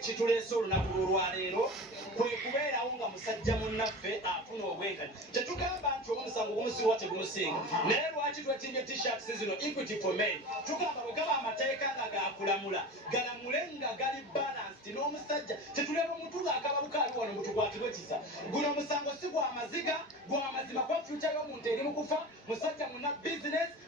Chituleese olunaku lwaleero kwe kubeerawo nga musajja munnaffe afuna obwenkanya. Tetugamba nti omusango gumusiwa tegumusinga, naye lwaki twetimbye t-shirts zino equity for men? Tugamba bwe gaba amateeka nga gakulamula galamule nga gali balanced n'omusajja. Tetuleba omuntu ng'akabaluka ali wano mutukwatibwe kisa. Guno musango si gwa maziga, gwa mazima kwa future y'omuntu eri mu kufa, musajja munna business,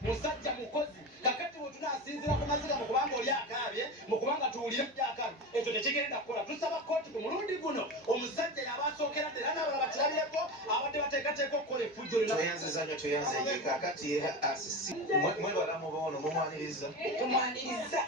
musajja mukozi. Kakati bwe tunaasinziira ku maziga mu kubanga oli akaabye, mu kubanga tuwulira byakaabye, ekyo tekigenda kukola. Tusaba kooti ku mulundi guno omusajja yaba asookera era n'abalala bakirabireko abadde bateekateeka okukola effujjo lino. Tweyanziza nnyo tweyanze kakati asisi mwebala mubono mumwaniriza. Tumwaniriza.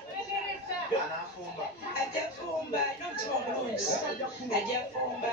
Anaafumba. Ajja fumba n'omutima omulungi. Ajja fumba.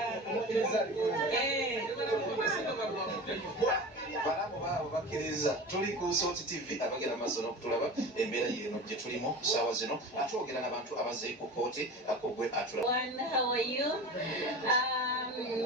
Balamu baabo bakkiriza. Tuli ku Sooti TV abagenda maaso n'okutulaba embeera y'eno gye tulimu ssaawa zino atwogera n'abantu abazze ku kooti akogwe atulaba. How are you?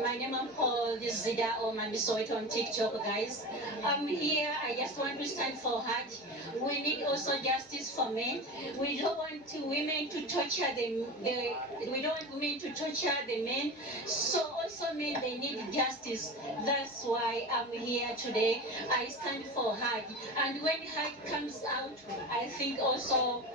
My name is Paul Zida or Mami Soweto on TikTok, guys. I'm here. I just want to stand for HAJJI. We need also justice for men. We don't want women to torture we don't want women to torture the men. So also men, they need justice. That's why I'm here today. I stand for HAJJI. And when HAJJI comes out, I think also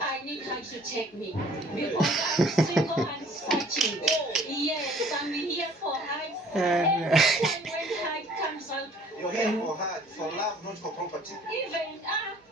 I need HAJJI to take me because I'm single and searching. Yes, I'm here for HAJJI. Every time when HAJJI comes out, You're here for HAJJI, for love, not for property. Even,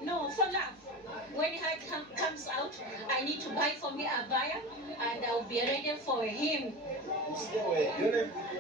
no, for love. When HAJJI comes out, I need to buy for me a buyer and I'll be ready for him.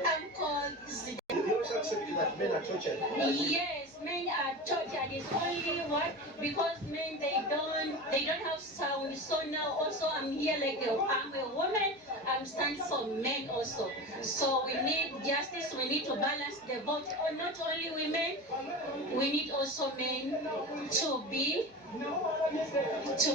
I'm called Zida. You also accept that men are tortured? Yes, men are tortured. It's only what? Because men, they don't have sound. So now also I'm here like I'm a woman. I'm standing for men also. So we need justice. We need to balance the vote. Not only women, we need also men to be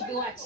what?